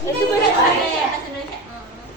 Itu bahasa Indonesia.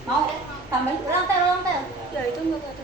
Mau tambahin Ulang tel. ya itu enggak ada.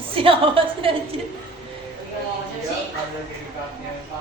Siapa sih anjir?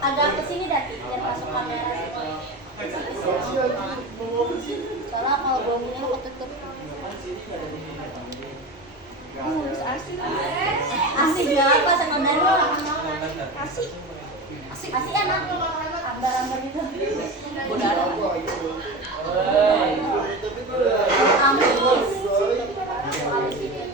Agak kesini dah, biar masuk kamera sih. Soalnya kalau bohongnya aku tutup. Asik gak apa sebenarnya? Asik enak. Ambar gitu. Udah ada.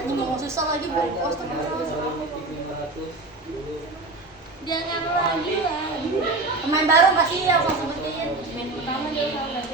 Anjing ngomong susah lagi bongkos jangan lagi pemain baru kasih ya aku sebutin pemain utama dia udah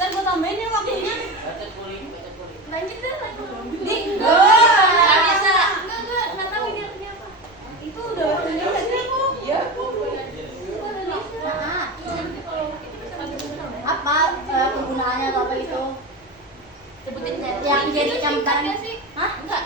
kan gue tambahin ya waktunya lanjut deh di nggak bisa nggak tahu ini artinya apa itu udah waktunya iya apa penggunaannya atau apa itu sebutin yang jadi camkan sih hah enggak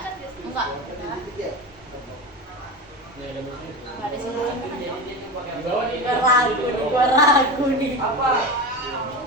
Gua ragu nih Apa?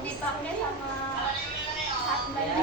dipakai sama ya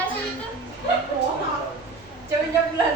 kasih itu Ceweknya bulan.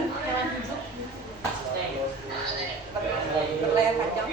Berlayar panjang.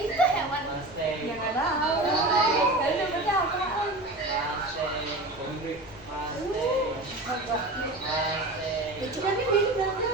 itu hewan Ya nggak tahu. Kalian namanya apaan? Lucu kan ini bilangnya.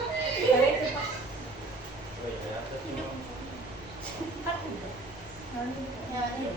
ya ini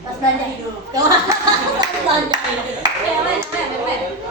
pas belanja hidup belanja hidup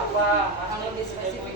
Apa? Kalau lebih spesifik.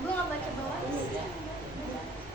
gue nggak baca bawah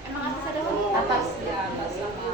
emang atas ada Atas ya, atas sama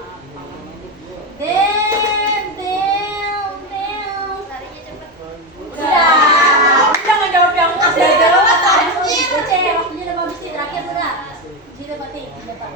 larinya cepet udah jangan jawab yang masih jawab anjir waktunya udah habis nih terakhir udah jadi mati tebak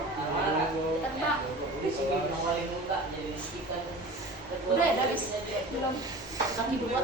udah habis belum kaki dua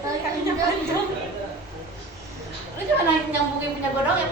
kakinya panjang lu cuma nyambungin punya gue doang ya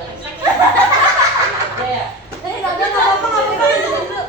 nggak apa-apa dulu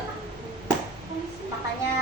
makanya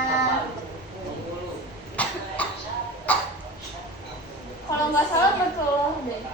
kalau nggak salah betul deh.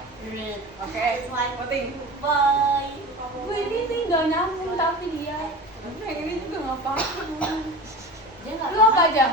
Oke, voting. bye Gue ini nggak nyambung tapi dia. Yang ini juga nggak paham. dia nggak Lu apa aja?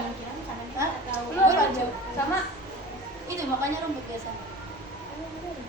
Hah? Lu apa aja? Sama itu makanya rambut biasa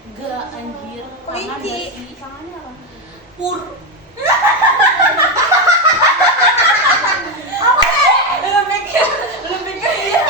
enggak anjir kelinci. Tangannya apa? pur Belum pikir dia.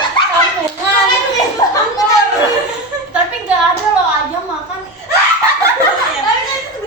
tapi nggak ada loh aja makan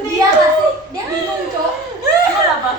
dia kasih dia bingung cok Kenapa?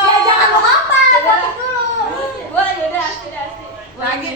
ya jangan mau apa batik dulu Gua udah asli. Lagi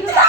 lu nggak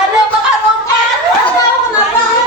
ada makan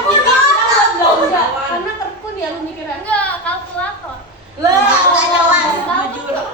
kenapa enggak karena kerkun ya lu mikirnya. enggak kalkulator Lah, jujur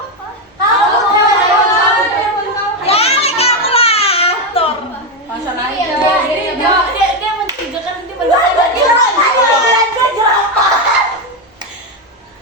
Pasang Iya, aja. dia mencurigakan dia bagaimana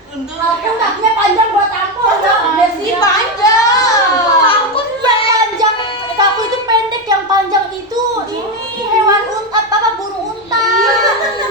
untuk aku kakinya panjang buat aku udah sih panjang aku panjang kaku itu pendek yang panjang itu ini hewan unta apa burung unta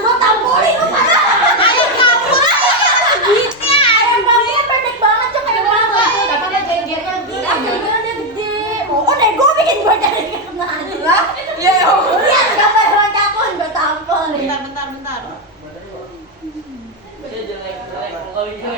gua tampulin lu pada ayo kamu segitnya kamu pendek banget cok kayak mana tapi dia gegernya gede dia gede oh nego bikin gua jadi kena lah Ya, lihat gambar hewan cakun gua tampol nih bentar.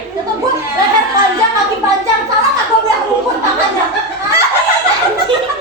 Kata gue leher panjang, kaki panjang, salah nggak gue bilang rumput tangannya?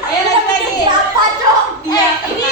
Ayo lagi. Apa cok? Ini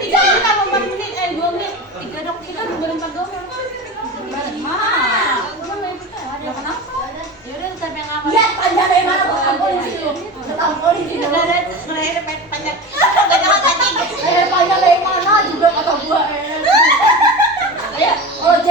3 menit, 4 menit, 2 menit, 3 dong, kita belum 4 doang.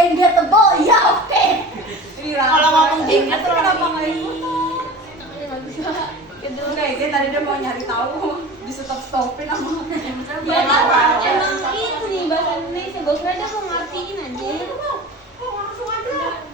jenggot tebal, ya oke. Kalau ngomong jenggot kenapa nggak nggak bisa. Enggak, dia tadi dia mau nyari tahu, di stopin sama. Ya kan emang itu nih bahasa Indonesia. Gue kira dia mau ngertiin aja. Langsung aja.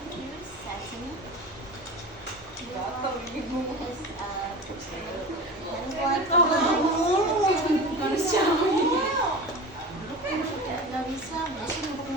Gak bisa,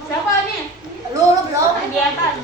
Siapa nih? lu belum? Kegiatan.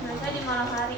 Biasa di malam hari.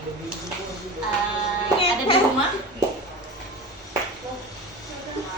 Ada di rumah.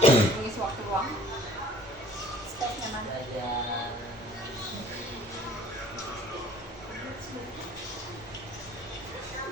Mengisi waktu luang. Space-nya mana?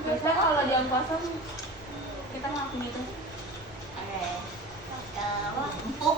Biasa kalau jam kosong kita ngelakuin itu. Oke. Wah, empuk.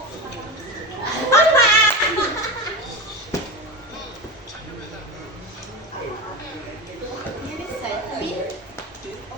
Ini saya tweet.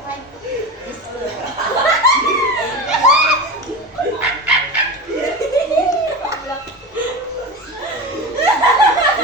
Like this.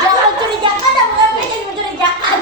Jangan mencurigakan dan bukan jadi mencurigakan.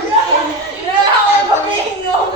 Aku bingung.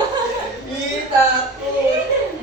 Kita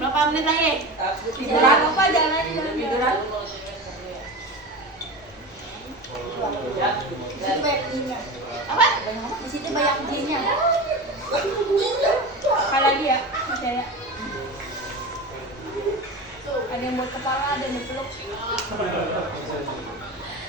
Berapa menit lagi? Jangan lupa jalan aja jalan tiduran. Di situ banyak ginya. Apa? Di situ banyak ginya. Sekali lagi ya, percaya. Ada yang buat kepala, ada yang dipeluk.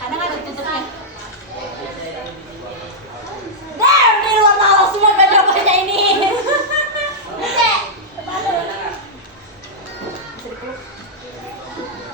Karena nggak ada tutupnya. Damn, di luar malam semua beda-beda ini. Cek.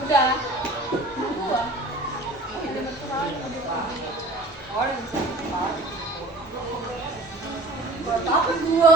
Udah. Gua. Ada berkenalan. Oh, yang bisa cepat. Buat apa gua?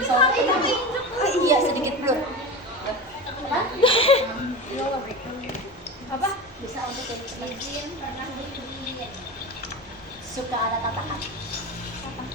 Sakit hati tapi. Iya, sedikit blur. Apa? Apa? Bisa untuk jadi izin suka ada tatakan. Tatakan.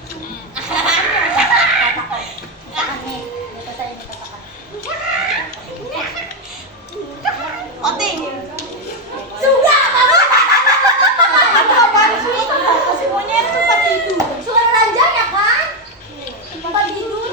Tatakan nih, kita saya ini tatakan. Oting. Suka apa sih? Semuanya tempat tidur. Suara ranjang ya kan? Tempat tidur.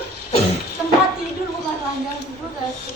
Tempat tidur bukan ranjang tidur guys.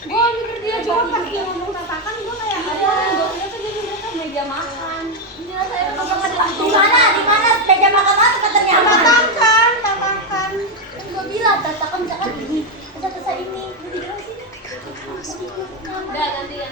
Gue mikir dia jual pas dia ngomong tatakan, gue kayak ada. Gue kira tuh dia mereka meja makan. Iya, saya di mana? Di mana meja makan apa katanya? Tatakan, tatakan. Kan gua bilang tatakan misalkan ini, masa ini, lu di mana sini? Udah nanti ya.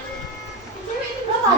Apa?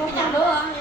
Pokoknya doang.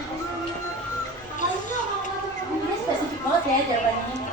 Ini spesifik banget ya jawabannya.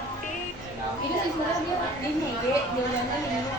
Itu sih sebenarnya dia nege, jawabannya nege.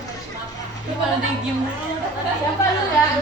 Dia malah dia diem. Siapa lu ya?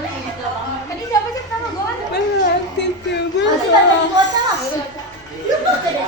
Tadi siapa sih pertama gue kan? Masih baca di bocah lah. Baca deh.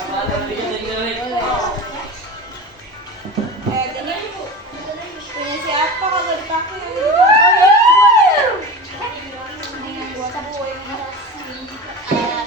Ini punya siapa kalau dipakai?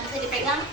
Bisa dipegang.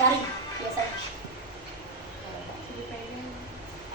Garing biasanya.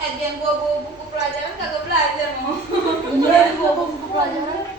Dia yang gua bawa buku pelajaran kagak belajar mau. Iya, gua buku pelajaran.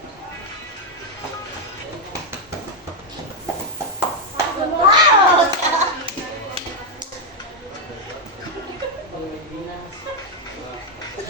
Wow.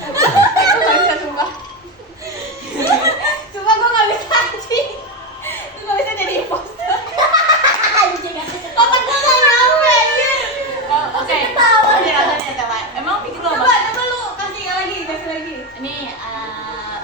Gua nggak bisa sumpah. Sumpah gua nggak bisa anjing. Gua nggak bisa jadi imposter. Anjing aku Otak gua nggak nyampe anjir. Oke. Ketawa. Emang pikir lo Coba lu kasih lagi. Ini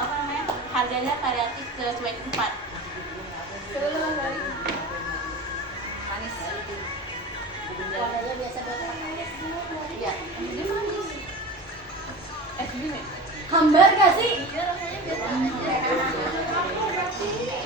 apa namanya? Harganya variatif sesuai tempat. Coba lu lagi. manis. Warnanya biasa buat orang manis. Iya. Dia manis. Gini. Hambar gak sih? Iya rasanya biasa aja.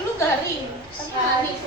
Lu garing. Tapi manis.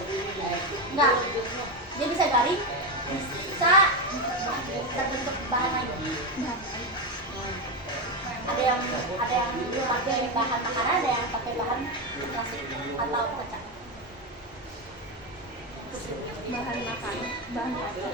Enggak. Dia bisa garing. Bisa terbentuk bahan lagi. Ada yang pakai bahan makanan, ada yang pakai bahan plastik atau kaca. Bahan makan. Bahan apa?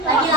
Lagi.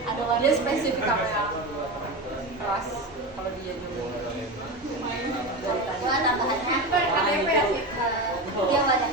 Ada Dia spesifik apa yang keras kalau dia juga. Gua tambahannya KTP ya sih. Dia wadah.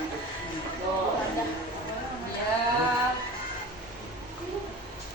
Wadah. Dia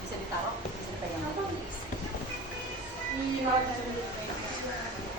bisa ditaruh, bisa dipegang.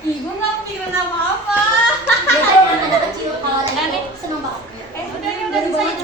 Ih, gue nggak mikirin apa-apa. Biasanya anak kecil kalau ada itu seneng banget. Udah selesai.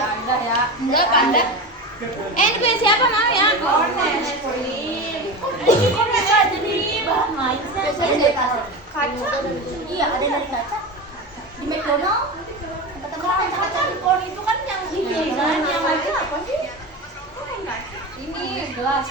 Anda ya. Enggak, panda. Ini punya siapa mau ya? Orange. Ini kok bisa jadi bahan main sih? Biasanya dari kaca. Kaca? Iya, ada dari kaca. Di McDonald. Tempat-tempat kaca. Kon itu kan yang ini kan, yang lagi apa sih? Kok main kaca? Ini gelas.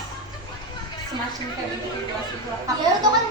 Semacam kayak gitu gelas itu. Iya, itu kan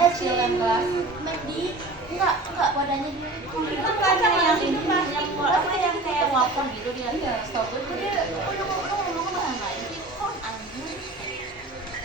kecil yang gelas. McD. Enggak wadahnya dia. Itu kaca yang ini mas, yang apa yang kayak wafer gitu dia. Iya, setahu gue dia. Ngomong bahan main sih, kok anjing.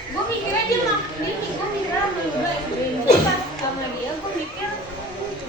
Gue mikirnya gue mikirnya sama udah jadi pas sama dia gue mikir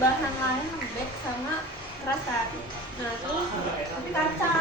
bahan lain lembek sama keras kan. Nah terus tapi kaca.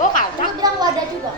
Kok kaca? Lu bilang wadah juga.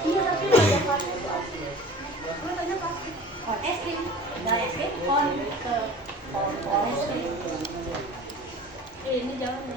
Iya tapi ada kaca itu asli. Gue tanya plastik. Kon es krim. Dari es krim kon ke kon es krim. Ini jangan ya.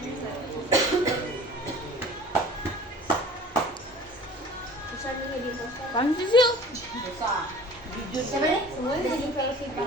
Susah nih jadi poster. Pansi sih. Susah. Jujur siapa nih? Semuanya jadi velocity.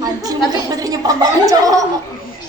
Anjing, tapi baterainya pambangan cowok.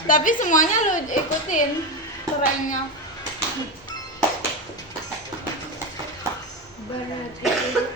Tapi semuanya lu ikutin kerennya. Banget.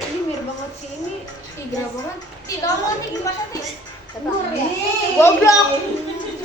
Ini mirip banget sih ini. Tiga banget. Tiga banget nih gimana sih? Nur ya. Goblok.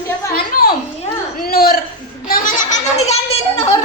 Siapa? Hanum. Iya. Nur. Namanya Hanum digantiin Nur.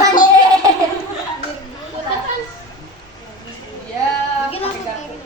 Putar kan? Dia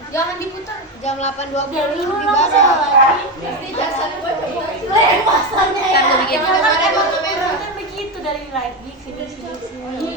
Jangan diputar. Jam 8.20 Dari lebih dulu basah. Pasti jasad gue coba. Masanya ya. Kan bikin Kan begitu dari right gig sini.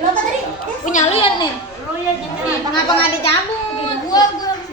Berapa tadi? Punya lu ya nih. Lu ya jadi. Kenapa nggak dicabut? Gua.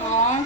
Oh.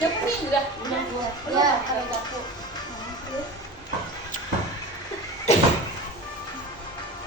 Siapa nih udah gua. Ya, kalau jago.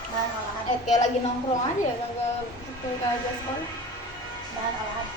Bahan olahan. Kayak lagi nongkrong aja ya, kagak aja sekolah. Bahan olahan.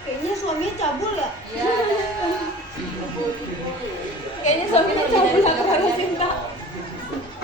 Kayaknya suaminya cabul ya? Iya. Kayaknya suaminya cabul sama Rara Sinta.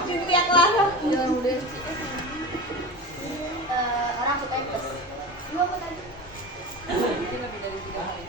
Cynthia Clara. Dia udah Orang suka yang pedas. Lu apa tadi? dia lebih dari 3 kali.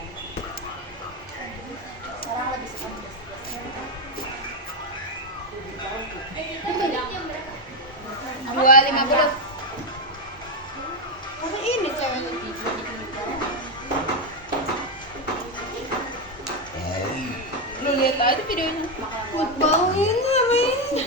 Orang lebih suka pedas. 2.50. Masa ini ceweknya? Lu lihat aja videonya. Bau ini apa ini?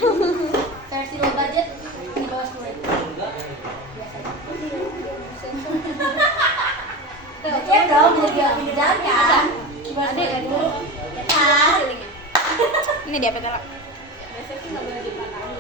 Versi low budget di bawah 10.000. Biasanya. Ya dong, pinggir jalan kan? Ada kan? Ya kan? Ini dia petela. Biasanya sih nggak boleh dipatahin.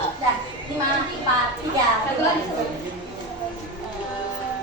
Udah, 5, 4, 3. Satu lagi satu.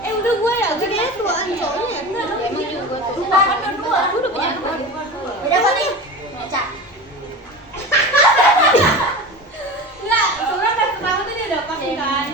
Udah gue ya, gue dia tuaan cowoknya ya. Emang juga tuh. Kan dua. Gue udah punya dua. Beda apa nih? Baca. Enggak, sebenarnya pas pertama tuh dia udah pasti kan.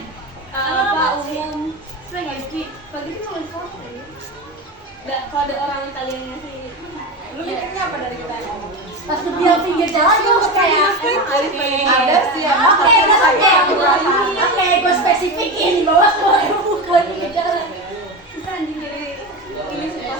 Apa umum? Saya nggak sih. Pagi itu nulis foto ya. Nggak, kalau ada orang Italianya sih. Lu mikirnya apa dari kita yang ngomong? Pas lu bilang pinggir jalan, gue kayak Ada sih ya. Oke, udah oke. Oke, gue spesifikin di bawah 10.000 bukan pinggir jalan. Bisa anjing dari ini sumpah.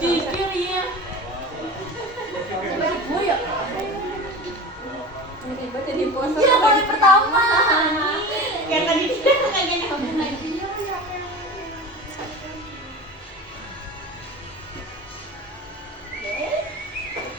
Jujur iya. Coba di gue ya. Tiba-tiba jadi puasa. Iya, kali pertama. Kayak tadi dia kayaknya nyambung lagi.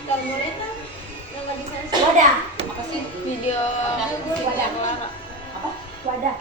Kalau boleh kan yang nggak disensor. Wadah. Apa sih? Video Wadah. Apa? Wadah.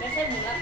Biasanya bulat.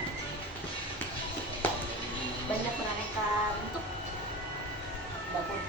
Banyak beraneka bentuk. Dapur.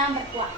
yang berkuah.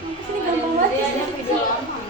Kesini gampang banget ya. Ada video lama.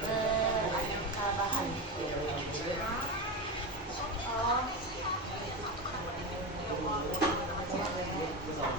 Beraneka bahan. Oh.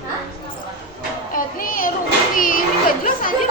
Hah? Nih Ruby, ini gak jelas anjir.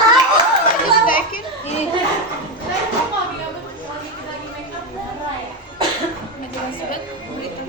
Distekin. Saya tuh mau dia lagi make up. Beneran ya? Gak jelas banget berita.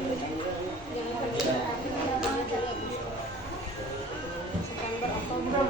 September, Oktober,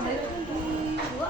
dua.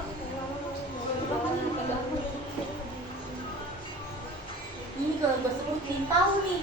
Ini kalau gue sebutin tahu nih.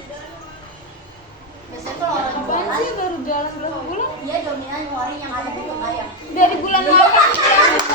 Biasanya kalau orang Apaan jualan, sih baru jalan berapa bulan? dia dominan ngeluarin yang ada bentuk ayam. Dari bulan Maret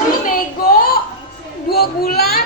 ini bego 2 bulan.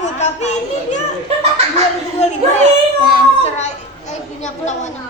Tapi ini dia 2025. Nah, Cerai, punya pertemuannya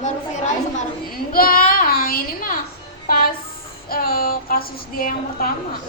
baru viral kemarin. enggak, ini mah pas kasus dia yang pertama.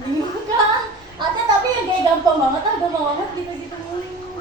Bingung kan? Ada tapi yang kayak gampang banget gue mau banget gitu-gitu mulu.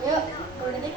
Yuk, udah deh.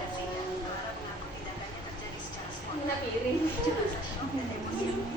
Minta piring.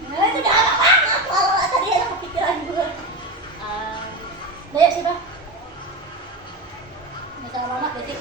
Nah, itu udah lama banget. Kalau tadi ada kepikiran gue. Dek, siapa? Nggak salah banget, Detik.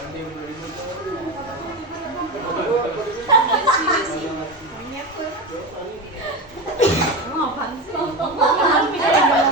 Emang apaan sih?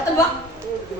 Tebak.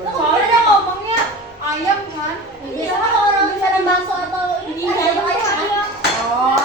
Soalnya dia ngomongnya ayam kan? Biasanya kalau orang bicara bakso atau ini ada ayam. Oh.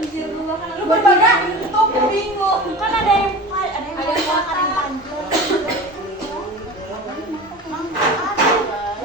Anjir, gue bakal Lu berbagi itu bingung. kan ada yang makan, ada yang panjang.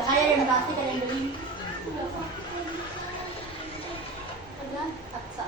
Ada yang plastik, ada yang beli. Udah, paksa.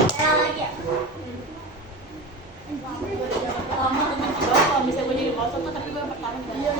Enak lagi ya? Pertama, kalau bisa gue jadi kosong tuh, tapi gue yang pertama. Iya,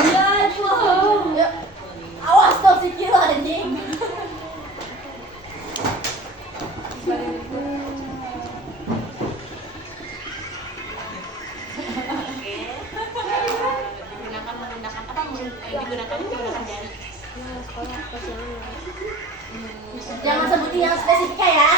iya. Awas dong si kilo anjing. Digunakan jari. Jangan sebutin yang spesifiknya ya.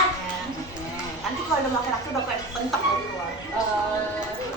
Nanti kalau udah makan aku udah kayak pentok dari luar.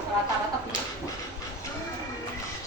Rata-rata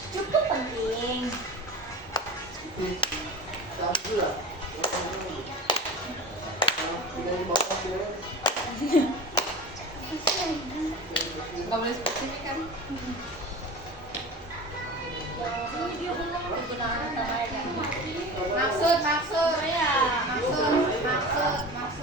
Cukup penting. nggak boleh spesifik kan?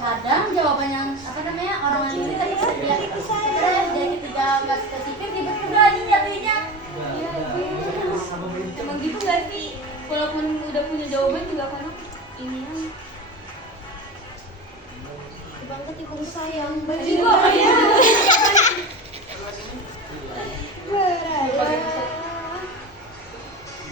Kadang jawabannya apa namanya orang yang ini tadi dia dari ketiga nggak spesifik tiba-tiba lagi jatuhnya. Emang gitu gak sih? Walaupun udah punya jawaban juga karena ini kan. Banget ibu sayang. Juga ya.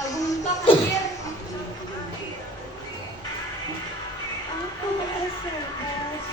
Aku mentok anjir. Aku SMS.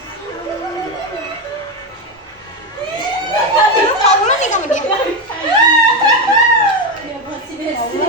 Lu kaulah nih sama dia. Kaulah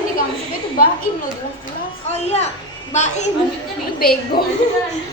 nih sama dia tuh Baim lo jelas-jelas. Oh iya, Baim. Lu bego.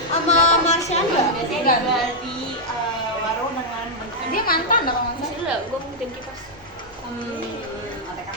Sama Marsyanda. Biasanya dijual di warung dengan bentuknya Dia mantan dah kalau nggak salah. Masih dulu, gue mau tim kipas. ATK.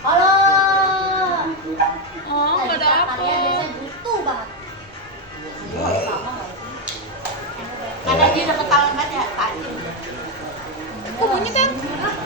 Halo. Oh, nggak ada apa. Kalian biasanya butuh banget. Karena dia udah ketahuan banget ya, tajam. Kok bunyi kan?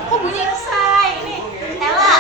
Kok bunyi? Selesai ini. Ella.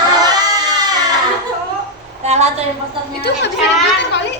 Kala tuh imposternya. Itu nggak bisa diputar kali.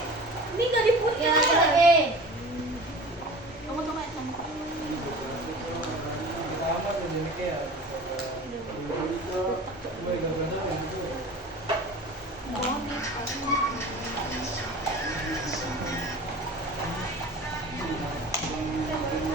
Ini gak diputar. Ya, lagi. Tunggu tunggu ya.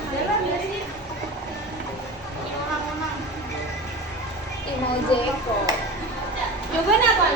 Jalan ya sih. Imo Jeko. Jawaban apa?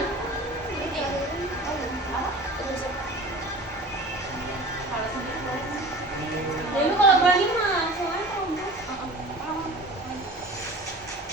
Ya lu kalau berani mah langsung aja terobos.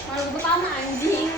Malu pertama anjing.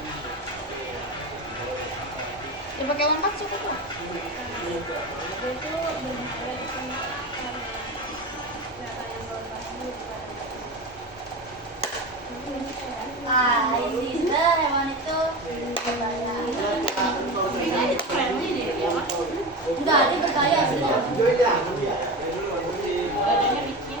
Badannya bikin.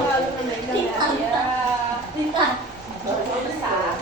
Lalu menendang ya. Bintang. Besar.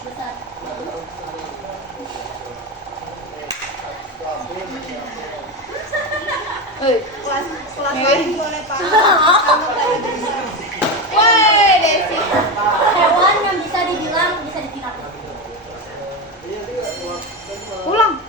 Besar. Kelas lain boleh Pak. Kamu kayak Desi. Woi, Desi. Hewan yang bisa dibilang bisa ditinak. Ulang.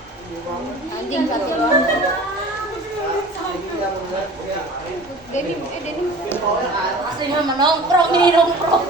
Anjing satu doang. Denny. Aslinya menongkrong ini nongkrong.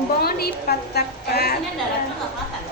Mau dipatahkan. Sini darahnya nggak kelihatan.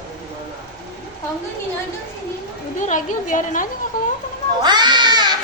Kalau enggak gini aja sini. Udah Ragil biarin aja nggak kelihatan. Wah.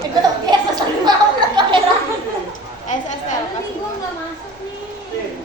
Gue tuh biasa sering mau ke kamera. SSL Ini gua nggak masuk nih.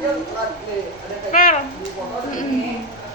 Per.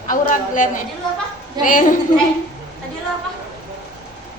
Aura glance. Tadi lu apa? Tadi lu apa?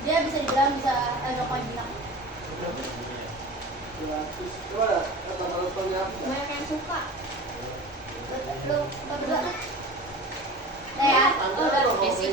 Dia bisa dibilang bisa agak bilang. Banyak yang suka. Lu berdua kan? Nah ya, udah Desi.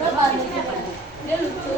Berapa nih? Dia lucu.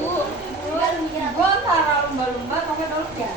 Enggak lu mikir apa? Gua antara lumba-lumba sama dolphin.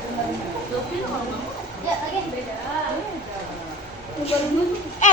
Ya, lagi beda.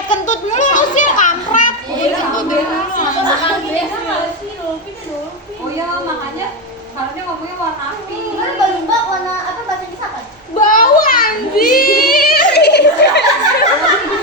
Kentut mulu lu sih kampret. Iya, Kentut mulu. Masa makan Beda nggak sih dolphin ya dolphin? Oh ya makanya harusnya ngomongnya warna api. Gimana lumba warna apa bahasa Inggris apa? Bau anjir.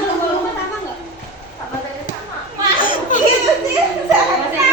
Lumba-lumba sama nggak? Sama saja sama. Bahasa Inggris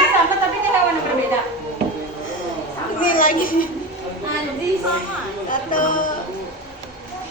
sama tapi dia hewan yang berbeda. Ini lagi. Anjing sama. Satu.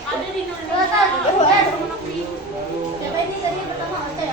Ada di Kelihatan. Siapa ini tadi yang pertama Ocha ya?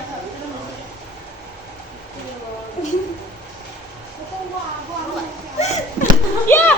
Ya.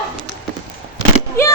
Ya.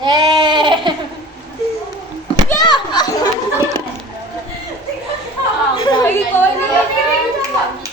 Ya. Lagi kau ini.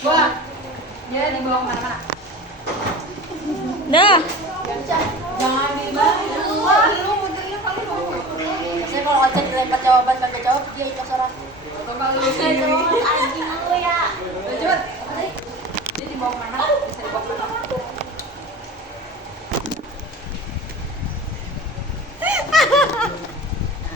Gua. Dia dibawa kemana? Dah. Jangan dibawa. Lu muternya kali mau. Biasanya kalau Ocha dilempar jawaban kagak jawab dia ikut orang. Anjing lu ya. Coba. Dia dibawa kemana? Bisa dibawa kemana?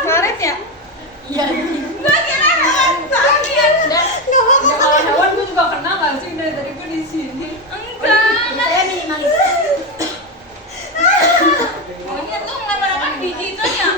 Karet ya? Iya. Kalau hewan gue juga kenal nggak sih dari tadi gue di sini. Biasanya minimalis. Monyet lu ngelempar apa biji itu ya?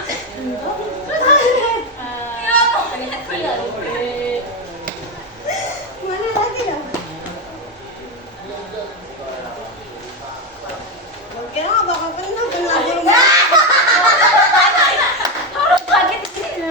Ya, monyet gue ya. Mana lagi dong? Kira nggak bakal kena aja. Harus kaget di sini.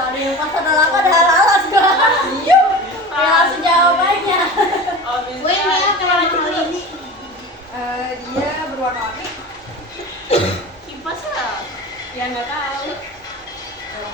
Ada yang pas ada lama ada alas gua. Yuk. Kayak langsung jawabannya. Gue ya kalau kali ini Dia berwarna-warni. kipas ya. Ya nggak tahu.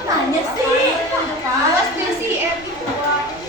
Nanya sih. Awas Desi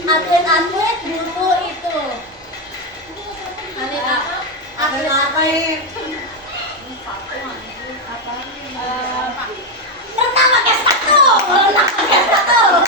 Atlet-atlet dulu itu. Atlet-atlet. Renang pakai sepatu. Renang pakai sepatu.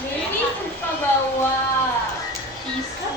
Ini suka bawa tisu.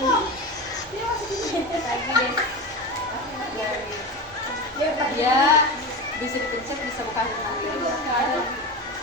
Dia bisa dipencet bisa buka sendiri.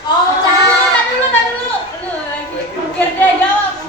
Oh, tadi dulu. Lu lagi. Biar dia jawab.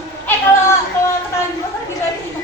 Kalau ketahuan juga gitu aja.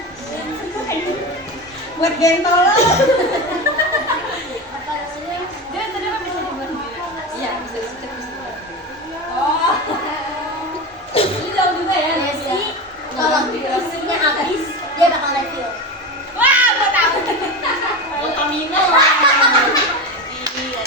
Buat gentol lah. Apa namanya? Dia tadi kan bisa dibuat sendiri. Iya bisa dipencet bisa. Oh. Ini jauh juga ya. Desi, kalau isunya habis, dia bakal refill. Wah, gua tahu. Utamina.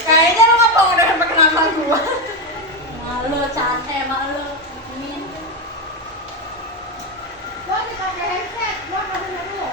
Kayaknya lu nggak mau udah pakai nama gua. Malu, capek, malu. Min. Gua dipakai headset, gua kasih dulu.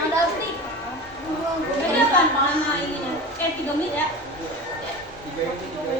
Yang ada stick. Berarti apa? Mana ininya? 3 menit ya?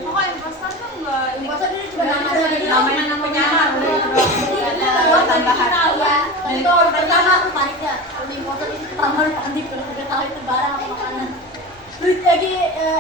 Oh, impostor tuh enggak. Impostor ini cuma nama penyamar. Gua tambahan. Ya, dan itu orang pertama aku panik ya. Kalau impostor itu pertama aku panik kalau udah tahu itu barang apa makanan. Terus lagi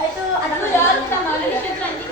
itu ada Lu jangan kita malu dikit lagi.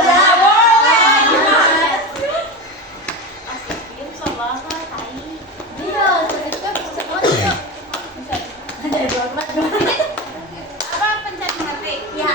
Ya, boleh. Dia bisa banget, tai. Dia itu sekolah itu. Ada dua tempat. Apa pencet HP? Ya.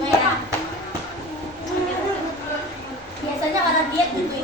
Ya. Biasanya karena diet gitu.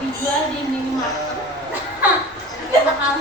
Dijual di minimarket. Mahal.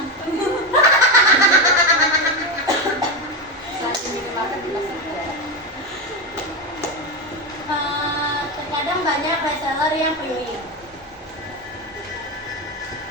Terkadang banyak reseller yang pilih.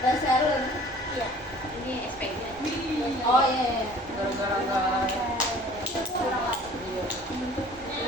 Reseller. Iya. Ini SP-nya. Oh iya. Gara-gara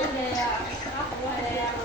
Ada yang aku ada yang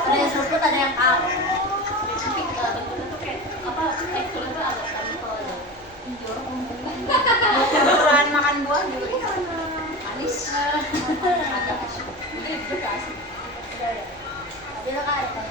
Ada yang seruput, ada yang kal. tapi bentuknya tuh kayak apa? Teksturnya tuh agak kental ya. Jorok ngomongnya. campuran makan buah gitu. Manis. Agak asyik. Ini juga asik. Tadi lo kan ada.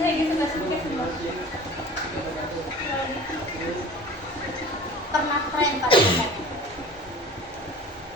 Saya gitu nggak suka sih. Pernah tren pada tempat.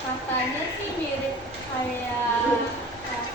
Katanya sih mirip kayak rasa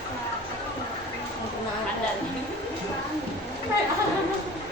pandan.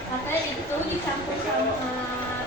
Katanya itu dicampur sama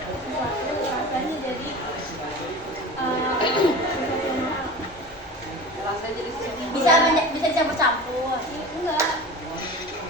sesuatu rasanya jadi Rasanya jadi Bisa campur-campur. enggak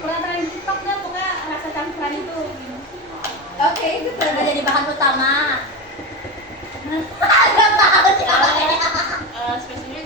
pernah tren di TikTok dah pokoknya rasa campuran itu. Oke, itu pernah jadi bahan utama. Gak tahu siapa ya. Spesifiknya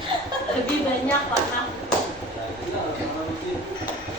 lebih banyak warna.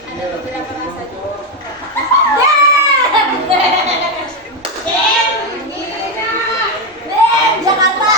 Ada beberapa rasa juga. Jakarta.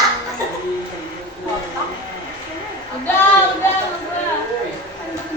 Udah mas gua.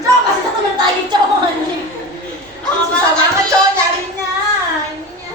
Coba kasih satu menit lagi cowok anjing. susah banget cowok nyarinya. Ininya.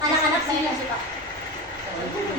Anak-anak saya nggak suka.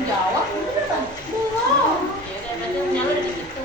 Jawab. Ya udah berarti punya lu udah di situ.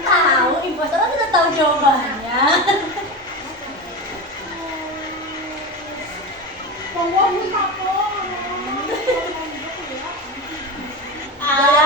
Tahu, impostor kan udah tahu jawabannya.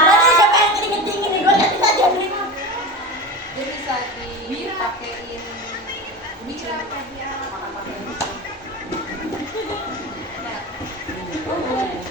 Tadi siapa yang keringet dingin nih? Gue lihat tadi yang keringet. Dia bisa dipakein micin makan-makan.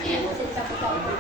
Iya, bisa dicampur-campur.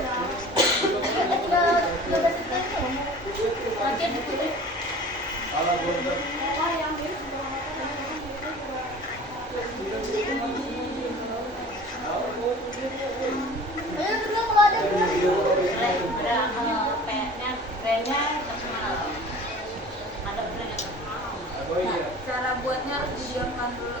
Cara buatnya harus didiamkan dulu.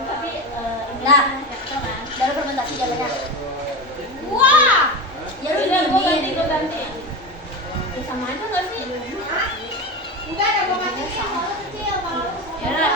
Tapi Nah, baru fermentasi jalannya. wah, Ya lu udah gue dingin. ganti. Ya sama aja nggak sih? Enggak ada bunga kecil, kalau kecil, kalau Ya udah.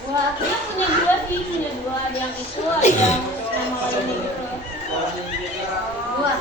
Gua akhirnya punya dua. Ada yang itu, ada yang nama lainnya gitu. Gua.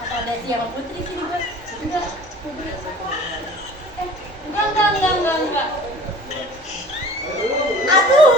Atau Desi sama Putri sini gua. Enggak, enggak. Aduh.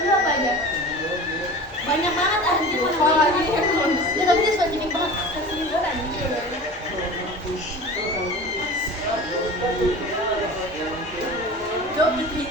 Lu apa aja? Banyak banget anjir mana lagi. Ya tapi dia spesifik banget. Kasih gue anjir. Jawab Putri.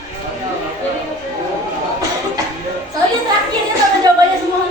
Soalnya terakhir dia sama jawabannya semua.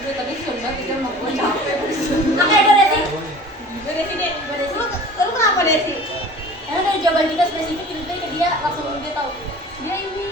Udah tadi sudah kita mau gue capek. Oke, gue Desi. Gue Desi deh. Gue Desi. Lu kenapa Desi? Karena dari jawaban kita spesifik itu dia langsung dia tahu. Dia ini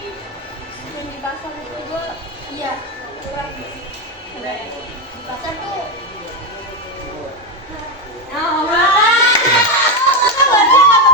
di pasar itu gue Iya, kurang di pasar tuh.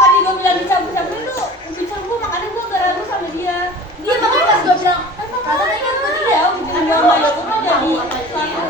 tadi gue bilang dicampur-campur itu dicampur makanya gue gak ragu sama dia. Dia makanya pas gue bilang, rasanya kan gue tidak Ada mayo tuh jadi ini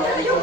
pas itu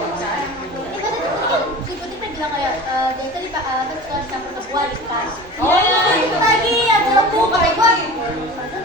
kan si Putih teh bilang kayak dia tadi terus suka dicampur ke buah gitu kan. Oh, itu lagi yang lembu kata gue.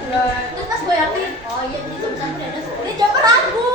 Terus pas gue yakin, oh iya ini campur ya, dia jangan ragu.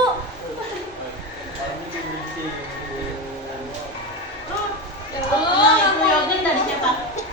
Itu yogurt dari siapa?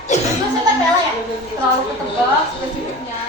Gue sempat rela ya. terlalu ketebak spesifiknya.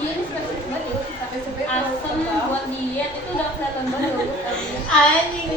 Iya ini spesifik banget ya, spesifik asam buat diet itu udah kelihatan banget loh. Anjing.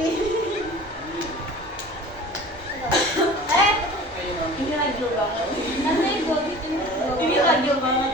Ini lagi banget. Nanti gue bikin Ini lagi banget.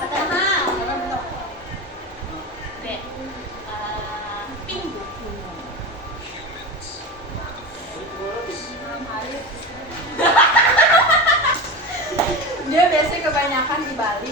Kata mahal. Dek. Pink. dia biasanya kebanyakan di Bali.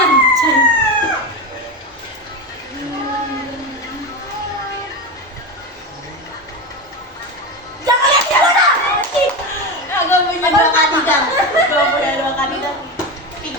Anjing. Jangan lihat dia mana. Anjing. Gak punya dua kandidat. Gak punya dua kandidat. Pink.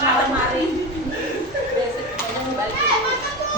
Malam-hari. Biasanya kebanyakan di Bali.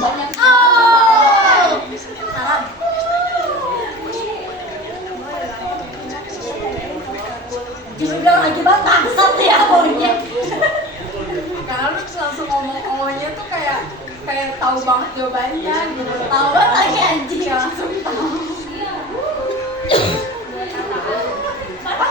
Banyak. Oh. Haram. Justru bilang lagi banget bangsat ya maunya. Karena lu langsung ngomong-ngomongnya tuh kayak tahu banget jawabannya gitu. Tahu banget lagi anjing. Ya langsung tahu. Apa?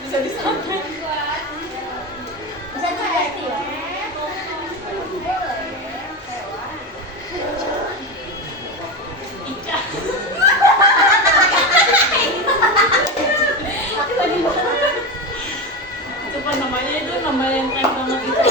Bisa disampai. Bisa tuh berarti ya. Coba namanya itu nama yang keren banget itu.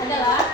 Ada lah.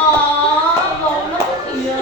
Oh, goblok. Iya.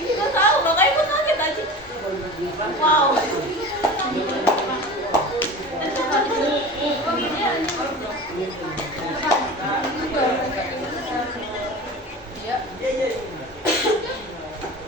Ini gue tahu, makanya gue kaget aja. Wow. Iya.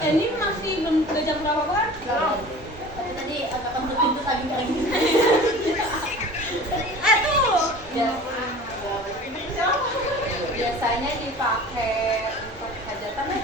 Ini masih belum udah jam berapa kan? Tapi tadi agak kentut lagi lagi. Ya. Biasanya dipakai untuk hajatan ya.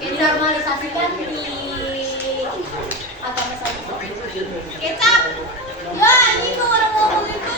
Dinormalisasikan di agama saya. Kecap. Ya, ini kok orang ngomong itu.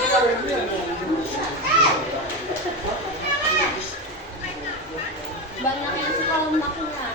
Banyak yang suka lemaknya.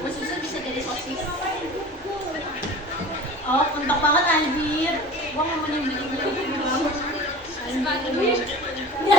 Susu bisa jadi sosis. Oh, mentok banget anjir. Gua mau nyembelih bilang. Ya,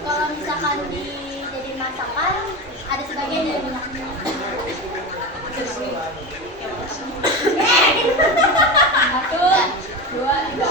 kalau misalkan dijadiin masakan ada sebagian dari minyaknya. Satu, dua, tiga.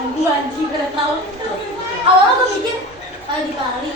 Gua anjing udah tahu. Awalnya gue mikir kayak di Bali.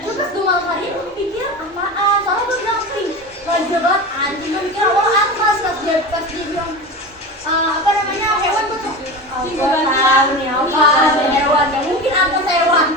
Terus pas gue malam hari gue pikir apaan? Soalnya gue bilang pink. Raja banget anjing, gue mikir awalnya apa? Pas dia bilang apa namanya hewan gue tuh. Gue tahu nih apa hewan. Gak mungkin atlas hewan.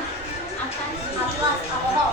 Atlas apa?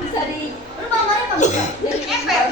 Bisa di Lu malam hari apa bisa? jadi ngepet.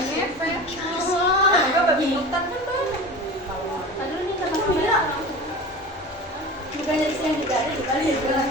Gue babi hutan kan bang. Tadi lu nih sama Gila. Bukan dari siang juga ada di Bali ya bilang.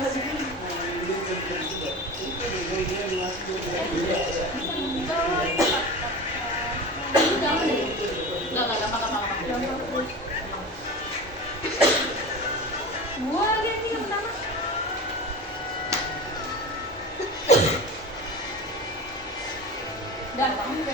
Enggak gampang. Gua lagi yang pertama. Dan kamu juga.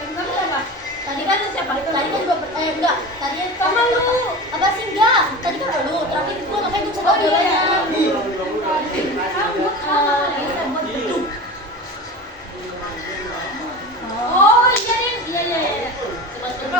Kan kamu apa? Tadi kan siapa?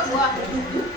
gua.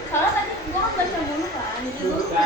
Soalnya tadi gua kan baca mulu kan. Jadi gua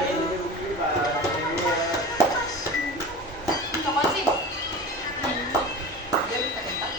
Coklat sih. Dia bisa ketak.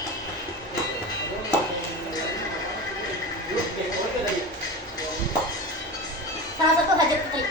Salah satu hajat putri.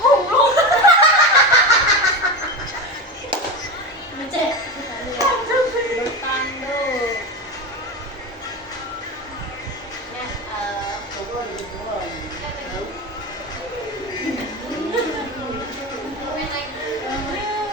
Goblok. Lucu. bertanduk.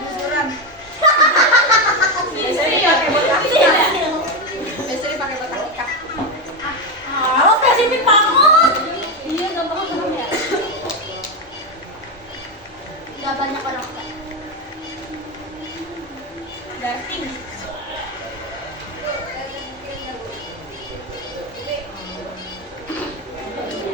Busuran. Biasanya pakai buat kaki. Biasanya pakai buat kaki kak. Lo spesifik banget. Iya, gampang banget ya. Gak banyak orang suka. Darting.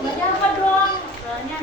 Baca apa dong? Soalnya